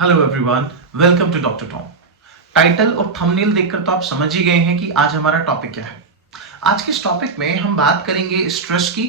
Hello everyone, welcome to doctor Tom. Title और thumbnail देखकर तो आप समझ ही गए हैं कि आज हमारा टॉपिक क्या है। आज के इस टॉपिक में हम बात करेंगे स्ट्रेस की,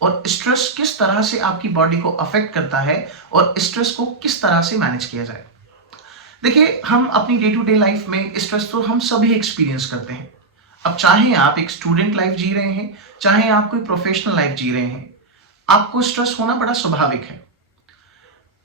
और स्ट्रेस किस तरह से आपकी बॉडी को अफेक्ट करता है और स्ट्रेस को किस तरह से मैनेज किया जाए। देखिए, हम अपनी डे टू डे लाइफ में स्ट्रेस तो हम सभी एक्सपीरियंस करते हैं। अब चाहे आप एक स्टूडेंट लाइफ जी रहे हैं, चाहे आप कोई प्रोफेशनल लाइफ जी रहे हैं, आपको स्ट्रेस होना बड़ा स्वाभाविक है।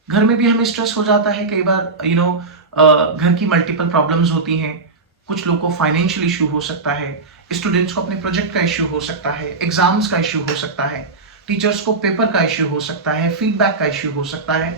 घर में भी हमें स्ट्रेस हो जाता है कई बार। घर की मल्टीपल प्रॉब्लम्स होती हैं। कुछ लोगों को फाइनेंशियल इशू हो सकता है, स्टूडेंट्स को अपने प्रोजेक्ट का इशू हो सकता है, एग्जाम्स का इशू हो सकता है, टीचर्स को पेपर का इशू हो सकता है, फीडबैक का इशू हो सकता है,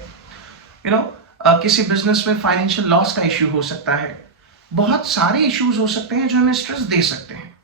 किसी बिजनेस में फाइनेंशियल लॉस का इशू हो सकता है। बहुत सारे इश्यूज हो सकते हैं जो हमें स्ट्रेस दे सकते हैं।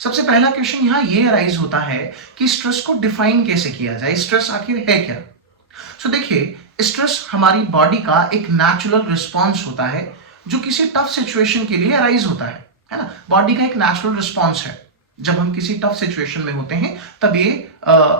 सबसे पहला क्वेश्चन यहाँ ये अराइज होता है कि स्ट्रेस को डिफाइन कैसे किया जाए, स्ट्रेस आखिर है क्या। देखिए, स्ट्रेस हमारी बॉडी का एक नेचुरल रिस्पॉन्स होता है जो किसी टफ सिचुएशन के लिए अराइज होता है ना। बॉडी का एक नेचुरल रिस्पॉन्स है। जब हम किसी टफ सिचुएशन में होते हैं तब ये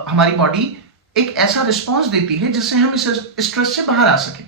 हमारी बॉडी एक ऐसा रिस्पॉन्स देती है जिससे हम इस स्ट्रेस से बाहर आ सके।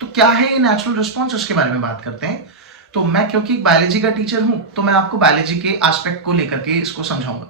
तो क्या है ये नेचुरल रिस्पॉन्स, उसके बारे में बात करते हैं। तो मैं क्योंकि बायोलॉजी का टीचर हूं तो मैं आपको बायोलॉजी के एस्पेक्ट को लेकर के इसको समझाऊंगा।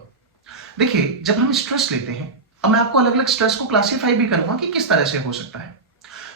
देखिए, जब हम स्ट्रेस लेते हैं, अब मैं आपको अलग अलग स्ट्रेस को क्लासिफाई भी करूंगा कि किस तरह से हो सकता है।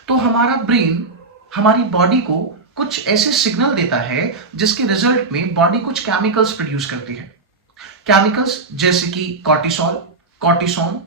तो हमारा ब्रेन हमारी बॉडी को कुछ ऐसे सिग्नल देता है जिसके रिजल्ट में बॉडी कुछ केमिकल्स प्रोड्यूस करती है। केमिकल्स जैसे कि कॉर्टिसोल, कॉर्टिसोन,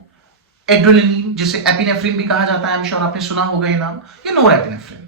एड्रेनलिन, जिसे एपिनेफ्रिन भी कहा जाता है, आई एम श्योर आपने सुना होगा ये नाम, ये नोरेपिनेफ्रिन।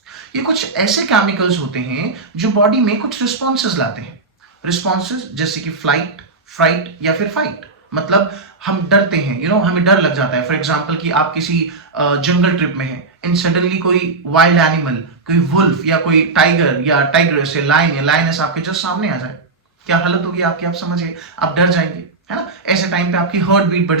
ये कुछ ऐसे केमिकल्स होते हैं जो बॉडी में कुछ रिस्पॉन्सेज लाते हैं। रिस्पॉन्सेज जैसे कि फ्लाइट, फ्राइट या फिर फाइट। मतलब हम डरते हैं, हमें डर लग जाता है। फॉर एग्जाम्पल कि आप किसी जंगल ट्रिप में हैं एंड सडनली कोई वाइल्ड एनिमल, कोई वुल्फ या कोई टाइगर या टाइग्रेस या लायन या लायनेस आपके जस्ट सामने आ जाए, क्या हालत होगी आपकी, आप समझिए। आप डर जाएंगे, है ना। ऐसे टाइम पे आपकी हार्ट बीट बढ़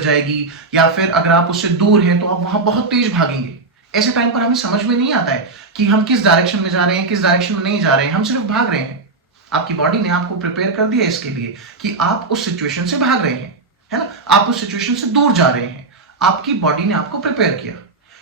जाएगी, या फिर अगर आप उससे दूर हैं तो आप वहां बहुत तेज भागेंगे। ऐसे टाइम पर हमें समझ में नहीं आता है कि हम किस डायरेक्शन में जा रहे हैं, किस डायरेक्शन में नहीं जा रहे हैं, हम सिर्फ भाग रहे हैं। आपकी बॉडी ने आपको प्रिपेयर कर दिया इसके लिए कि आप उस सिचुएशन से भाग रहे हैं, है ना। आप उस सिचुएशन से दूर जा रहे हैं, आपकी बॉडी ने आपको प्रिपेयर किया।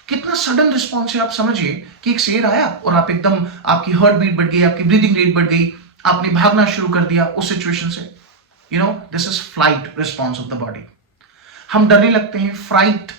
कितना सडन रिस्पॉन्स है, आप समझिए कि एक शेर आया और आप एकदम, आपकी हार्ट बीट बढ़ गई, आपकी ब्रीदिंग रेट बढ़ गई, आपने भागना शुरू कर दिया उस सिचुएशन से। This is flight response of the body. हम डरने लगते हैं, फ्राइट,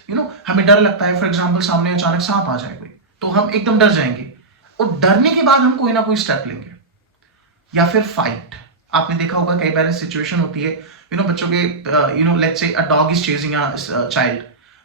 हमें डर लगता है। फॉर एग्जाम्पल सामने अचानक सांप आ जाए कोई, तो हम एकदम डर जाएंगे और डरने के बाद हम कोई ना कोई स्टेप लेंगे। या फिर फाइट, आपने देखा होगा कई बार सिचुएशन होती है, बच्चों के, let's say a dog is chasing a child,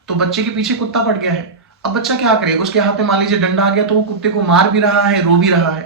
तो बच्चे के पीछे कुत्ता पड़ गया है। अब बच्चा क्या करेगा, उसके हाथ में मान लीजिए डंडा आ गया तो वो कुत्ते को मार भी रहा है, रो भी रहा है।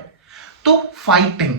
तो फाइटिंग।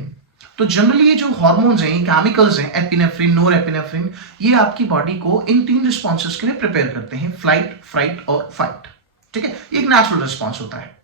तो जनरली ये जो हार्मोन्स हैं, केमिकल्स हैं, एपिनेफ्रिन, नोरेपिनेफ्रिन, ये आपकी बॉडी को इन 3 रिस्पॉन्सेस के लिए प्रिपेयर करते हैं, फ्लाइट, फ्राइट और फाइट। ठीक है, ये एक नेचुरल रिस्पॉन्स होता है।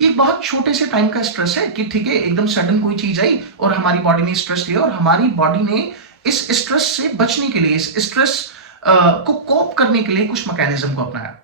ये बहुत छोटे से टाइम का स्ट्रेस है कि ठीक है, एकदम सडन कोई चीज आई और हमारी बॉडी ने स्ट्रेस लिया और हमारी बॉडी ने इस स्ट्रेस से बचने के लिए, इस स्ट्रेस को कोप करने के लिए कुछ मैकेनिज्म को अपनाया।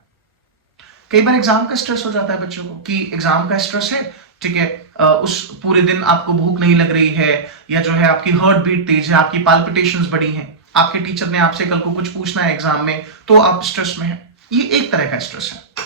कई बार एग्जाम का स्ट्रेस हो जाता है बच्चों को कि एग्जाम का स्ट्रेस है, ठीक है, उस पूरे दिन आपको भूख नहीं लग रही है, या जो है आपकी हार्ट बीट तेज है, आपकी पाल्पिटेशंस बढ़ी हैं, आपके टीचर ने आपसे कल को कुछ पूछना है एग्जाम में, तो आप स्ट्रेस में हैं। ये एक तरह का स्ट्रेस है।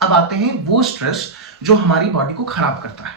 अब आते हैं वो स्ट्रेस जो हमारी बॉडी को खराब करता है।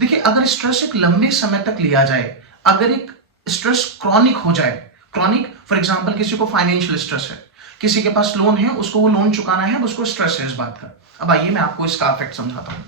देखिए, अगर स्ट्रेस एक लंबे समय तक लिया जाए, अगर एक स्ट्रेस क्रॉनिक हो जाए, क्रॉनिक फॉर एग्जांपल किसी को फाइनेंशियल स्ट्रेस है, किसी के पास लोन है, उसको वो लोन चुकाना है, उसको स्ट्रेस है इस बात का। अब आइए मैं आपको इसका इफेक्ट समझाता हूं।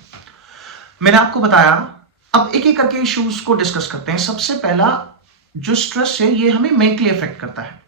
मैंने आपको बताया, अब एक एक करके इश्यूज को डिस्कस करते हैं। सबसे पहला जो स्ट्रेस है ये हमें मेंटली इफेक्ट करता है।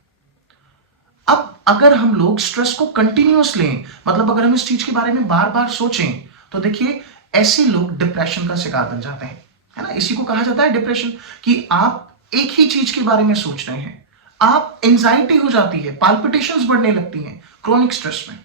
अब अगर हम लोग स्ट्रेस को कंटिन्यूअस लें, मतलब अगर हम इस चीज के बारे में बार बार सोचें, तो देखिए ऐसे लोग डिप्रेशन का शिकार बन जाते हैं, है ना। इसी को कहा जाता है डिप्रेशन, कि आप एक ही चीज के बारे में सोच रहे हैं, आप एंजाइटी हो जाती है, पाल्पिटेशंस बढ़ने लगती हैं क्रोनिक स्ट्रेस में।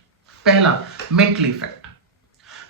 पहला मेंटली इफेक्ट।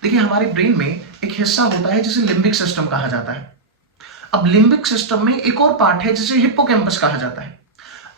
देखिए, हमारे ब्रेन में एक हिस्सा होता है जिसे लिम्बिक सिस्टम कहा जाता है। अब लिम्बिक सिस्टम में एक और पार्ट है जिसे हिप्पोकैम्पस कहा जाता है।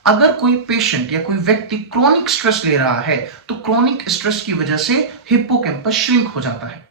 अगर कोई पेशेंट या कोई व्यक्ति क्रोनिक स्ट्रेस ले रहा है तो क्रोनिक स्ट्रेस की वजह से हिप्पोकैम्पस श्रिंक हो जाता है।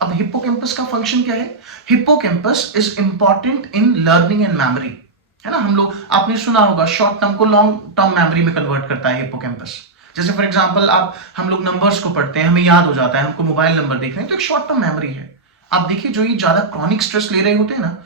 अब हिप्पोकैम्पस का फंक्शन क्या है? Hippocampus is important in learning and memory, है ना। हम लोग, आपने सुना होगा, शॉर्ट टर्म को लॉन्ग टर्म मेमोरी में कन्वर्ट करता है हिप्पोकैम्पस। जैसे फॉर एग्जांपल हम लोग नंबर्स को पढ़ते हैं, हमें याद हो जाता है, हमको मोबाइल नंबर देखना है, तो एक शॉर्ट टर्म मेमोरी है। आप देखिए जो ये ज्यादा क्रॉनिक स्ट्रेस ले रहे होते हैं ना,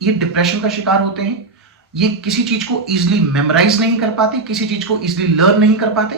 ये डिप्रेशन का शिकार होते हैं, ये किसी चीज को इजीली मेमोराइज नहीं कर पाते, किसी चीज को इजीली लर्न नहीं कर पाते।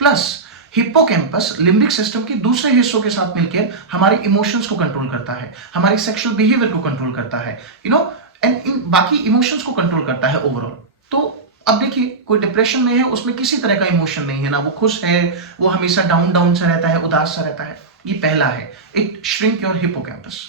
प्लस हिप्पोकैम्पस लिम्बिक सिस्टम के दूसरे हिस्सों के साथ मिलकर हमारे इमोशंस को कंट्रोल करता है, हमारे सेक्सुअल बिहेवियर को कंट्रोल करता है, एंड इन बाकी इमोशंस को कंट्रोल करता है ओवरऑल। तो अब देखिए कोई डिप्रेशन में है, उसमें किसी तरह का इमोशन नहीं है, ना वो खुश है, वो हमेशा डाउन डाउन सा रहता है, उदास सा रहता है। ये पहला है, इट श्रिंक योर हिप्पोकैम्पस।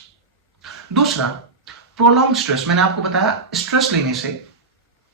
दूसरा, प्रोलॉन्ग स्ट्रेस। मैंने आपको बताया स्ट्रेस लेने से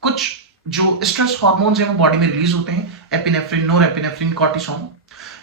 कुछ जो स्ट्रेस हार्मोन्स हैं वो बॉडी में रिलीज होते हैं, एपिनेफ्रिन, नोरेपिनेफ्रिन, कॉर्टिसोन।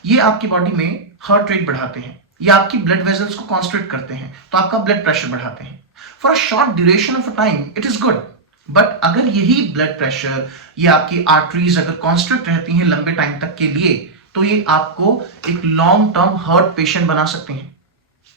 ये आपकी बॉडी में हार्ट रेट बढ़ाते हैं, ये आपकी ब्लड वेजल्स को कॉन्स्ट्रिक्ट करते हैं, तो आपका ब्लड प्रेशर बढ़ाते हैं। For a short duration of a time it is good, but अगर यही ब्लड प्रेशर, ये आपकी आर्टरीज अगर कॉन्स्ट्रिक्ट रहती हैं लंबे टाइम तक के लिए, तो ये आपको एक लॉन्ग टर्म हार्ट पेशेंट बना सकते हैं।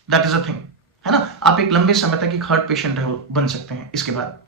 दैट इज अ थिंग, है ना। आप एक लंबे समय तक एक हार्ट पेशेंट बन सकते हैं। इसके बाद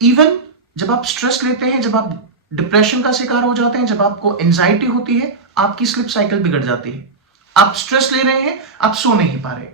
इवन जब आप स्ट्रेस लेते हैं, जब आप डिप्रेशन का शिकार हो जाते हैं, जब आपको एंजाइटी होती है, आपकी स्लिप साइकिल बिगड़ जाती है। आप स्ट्रेस ले रहे हैं, आप सो नहीं पा रहे।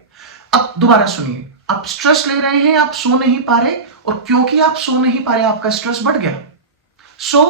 अब दोबारा सुनिए, आप स्ट्रेस ले रहे हैं, आप सो नहीं पा रहे, और क्योंकि आप सो नहीं पा रहे आपका स्ट्रेस बढ़ गया। सो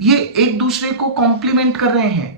ये एक दूसरे को कॉम्प्लीमेंट कर रहे हैं।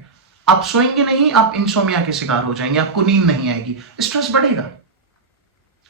आप सोएंगे नहीं, आप इंसोमिया के शिकार हो जाएंगे, आपको नींद नहीं आएगी, स्ट्रेस बढ़ेगा।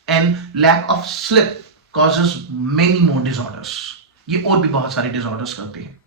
And lack of sleep causes many more disorders. ये और भी बहुत सारे डिसऑर्डर्स करते हैं।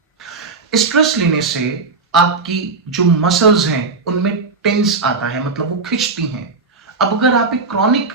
स्ट्रेस लेने से आपकी जो मसल्स हैं उनमें टेंस आता है, मतलब वो खिंचती हैं। अब अगर आप एक क्रॉनिक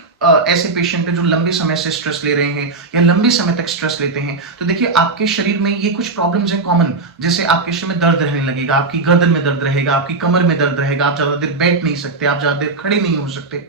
ऐसे पेशेंट है जो लंबे समय से स्ट्रेस ले रहे हैं या लंबे समय तक स्ट्रेस लेते हैं, तो देखिए आपके शरीर में ये कुछ प्रॉब्लम्स हैं कॉमन। जैसे आपके शरीर में दर्द रहने लगेगा, आपकी गर्दन में दर्द रहेगा, आपकी कमर में दर्द रहेगा, आप ज्यादा देर बैठ नहीं सकते, आप ज्यादा देर खड़े नहीं हो सकते।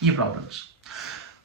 ये प्रॉब्लम्स,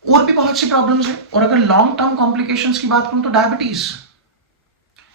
और भी बहुत सी प्रॉब्लम्स हैं। और अगर लॉन्ग टर्म कॉम्प्लिकेशंस की बात करूं तो diabetes,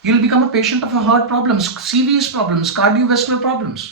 you'll become a patient of a heart problems, CVS problems, cardiovascular problems,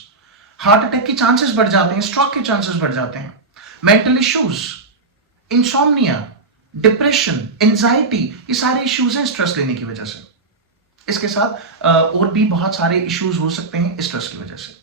heart attack के चांसेस बढ़ जाते हैं, स्ट्रोक के चांसेस बढ़ जाते हैं, mental issues, insomnia, depression, anxiety, ये सारे इश्यूज हैं स्ट्रेस लेने की वजह से। इसके साथ और भी बहुत सारे इश्यूज हो सकते हैं स्ट्रेस की वजह से।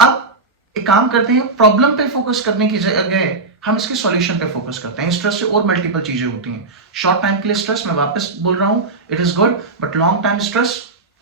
अब एक काम करते हैं, प्रॉब्लम पे फोकस करने की जगह हम इसके सॉल्यूशन पे फोकस करते हैं। स्ट्रेस से और मल्टीपल चीजें होती हैं। शॉर्ट टाइम के लिए स्ट्रेस, मैं वापस बोल रहा हूं, it is good, but long time stress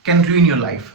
can ruin your life.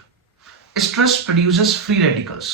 Stress produces free radicals,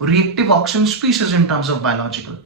reactive oxygen species in terms of biological.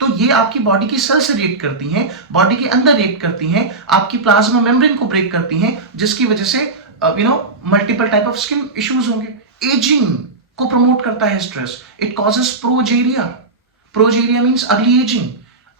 तो ये आपकी बॉडी की सेल से रिएक्ट करती हैं, बॉडी के अंदर रिएक्ट करती हैं, आपकी प्लाज्मा मेम्ब्रेन को ब्रेक करती हैं, जिसकी वजह से multiple type of skin issues होंगे। एजिंग को प्रमोट करता है stress, it causes progeria. Progeria means early ageing,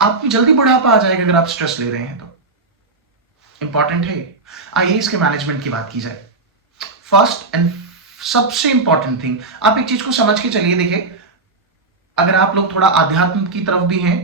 आपकी जल्दी बुढ़ापा आ जाएगा अगर आप स्ट्रेस ले रहे हैं तो। इंपॉर्टेंट है। आइए इसके मैनेजमेंट की बात की जाए। फर्स्ट एंड सबसे इंपॉर्टेंट थिंग, आप एक चीज को समझ के चलिए। देखिए, अगर आप लोग थोड़ा आध्यात्म की तरफ भी हैं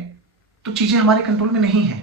तो चीजें हमारे कंट्रोल में नहीं है।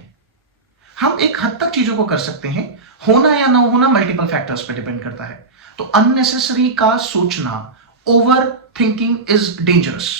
हम एक हद तक चीजों को कर सकते हैं, होना या ना होना मल्टीपल फैक्टर्स पे डिपेंड करता है। तो अननेसेसरी का सोचना, over thinking is dangerous.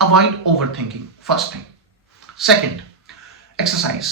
Avoid overthinking, first thing. Second, exercise.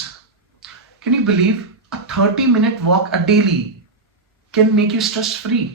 Can you believe a 30-minute walk a daily can make you stress free?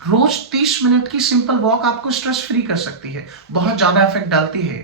रोज 30 मिनट की सिंपल वॉक आपको स्ट्रेस फ्री कर सकती है, बहुत ज्यादा इफेक्ट डालती है।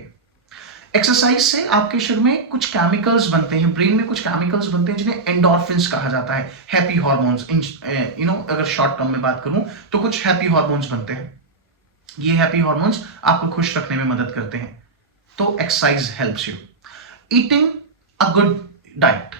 एक्सरसाइज से आपके शरीर में कुछ केमिकल्स बनते हैं, ब्रेन में कुछ केमिकल्स बनते हैं जिन्हें एंडोर्फिन्स कहा जाता है, हैप्पी हार्मोन्स। अगर शॉर्ट टर्म में बात करूं तो कुछ हैप्पी हार्मोन्स बनते हैं। ये हैप्पी हार्मोन्स आपको खुश रखने में मदद करते हैं। तो exercise helps you. Eating a good diet,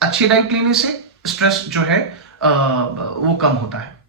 अच्छी डाइट लेने से स्ट्रेस जो है वो कम होता है।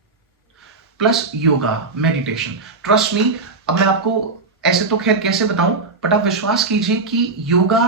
Plus yoga, meditation. Trust me, अब मैं आपको ऐसे तो खैर कैसे बताऊं, बट आप विश्वास कीजिए कि yoga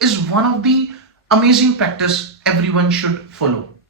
is one of the amazing practice everyone should follow.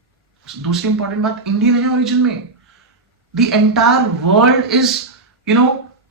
दूसरी इंपॉर्टेंट बात, इंडियन है ओरिजिन में। The entire world is,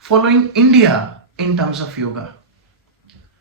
following India in terms of yoga.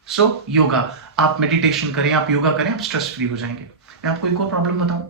So, yoga, आप मेडिटेशन करें, आप योगा करें, आप स्ट्रेस फ्री हो जाएंगे। मैं आपको एक और प्रॉब्लम बताऊं,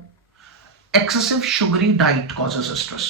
excessive sugary diet causes stress.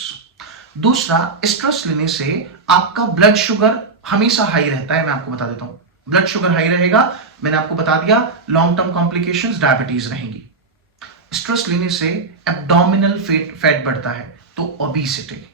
दूसरा, स्ट्रेस लेने से आपका ब्लड शुगर हमेशा हाई रहता है। मैं आपको बता देता हूं, ब्लड शुगर हाई रहेगा, मैंने आपको बता दिया, लॉन्ग टर्म कॉम्प्लिकेशंस डायबिटीज रहेंगी। स्ट्रेस लेने से एब्डोमिनल फैट बढ़ता है, तो ओबेसिटी।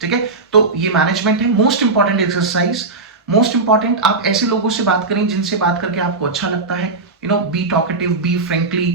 ठीक है, तो ये मैनेजमेंट है। Most important exercise, most important, आप ऐसे लोगों से बात करें जिनसे बात करके आपको अच्छा लगता है, बी टॉकेटिव, बी फ्रेंकली।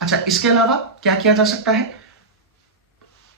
अच्छा, इसके अलावा क्या किया जा सकता है?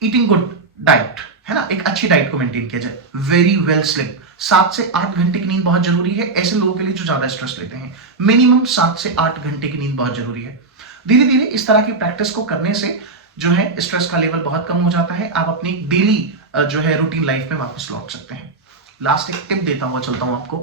ईटिंग गुड डाइट, है ना, एक अच्छी डाइट को मेंटेन किया जाए। वेरी वेल स्लीप, 7 से 8 घंटे की नींद बहुत जरूरी है ऐसे लोगों के लिए जो ज्यादा स्ट्रेस लेते हैं। मिनिमम 7 से 8 घंटे की नींद बहुत जरूरी है। धीरे धीरे इस तरह की प्रैक्टिस को करने से जो है स्ट्रेस का लेवल बहुत कम हो जाता है। आप अपनी डेली जो है रूटीन लाइफ में वापस लौट सकते हैं। लास्ट एक टिप देता हुआ चलता हूं आपको।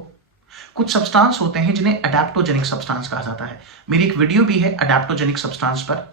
कुछ सब्सटेंस होते हैं जिन्हें अडेप्टोजेनिक सब्सटेंस कहा जाता है। मेरी एक वीडियो भी है अडेप्टोजेनिक सब्सटेंस पर।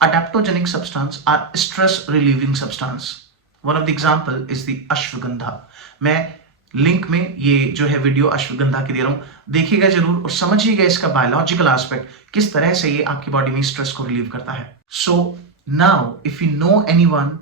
Adaptogenic substance are stress relieving substance. One of the example is the ashwagandha. मैं लिंक में ये जो है वीडियो अश्वगंधा की दे रहा हूं, देखिएगा जरूर और समझिएगा इसका बायोलॉजिकल एस्पेक्ट, किस तरह से ये आपकी बॉडी में स्ट्रेस को रिलीव करता है। So now if you know anyone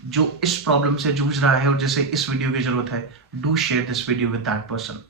जो इस प्रॉब्लम से जूझ रहा है और जैसे इस वीडियो की जरूरत है, do share this video with that person.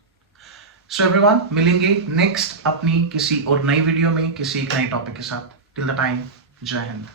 So everyone, मिलेंगे नेक्स्ट अपनी किसी और नई वीडियो में किसी एक नए टॉपिक के साथ। टिल द टाइम, जय हिंद।